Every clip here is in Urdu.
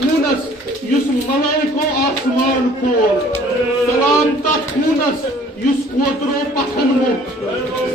خونس یس ملائکو آسمان کھول سلام تس خونس یس کوترو پتھن مت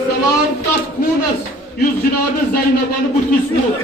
سلام تس خونس یس جناب زینبن بتس مت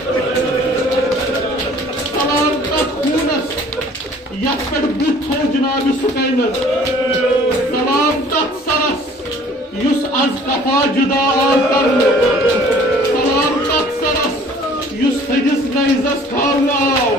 سلام تس خونس یت پہ بت تھو جناب سکینر سلام تس سرس یس از کفا جدا آو کرنے سلام تس سرس یس تھدس نیزس کھاون آو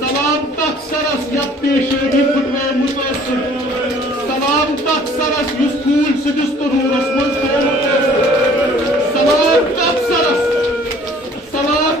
سلام تس سرس یت پیشیگی پھٹرے متاثر سلام تس سرس یس پھول سدس ترورس من تھومت سلام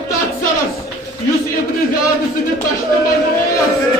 تس سرس یس ابن زیاد سد تشت من